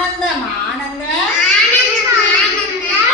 ఆనందం ఆనందం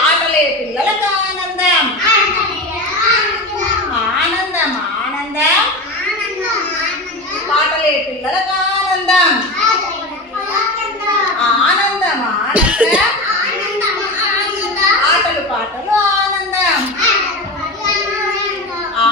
ఆటలే పిల్లలకు ఆనందం ఆనందం ఆనందం పాటలే పిల్లలకు ఆనందం ఆనందం ఆనందం ఆటలు పాటలు ఆనందం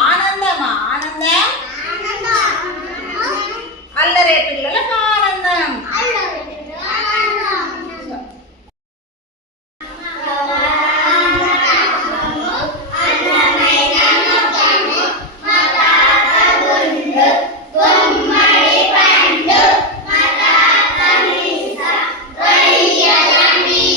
ఆనందం ఆనందం అల్లరే పిల్లలకు ఆనందం.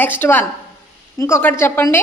నెక్స్ట్ వన్ ఇంకొకటి చెప్పండి.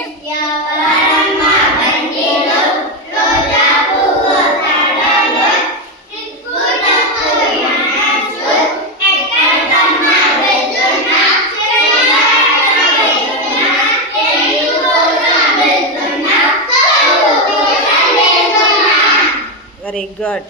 Very good.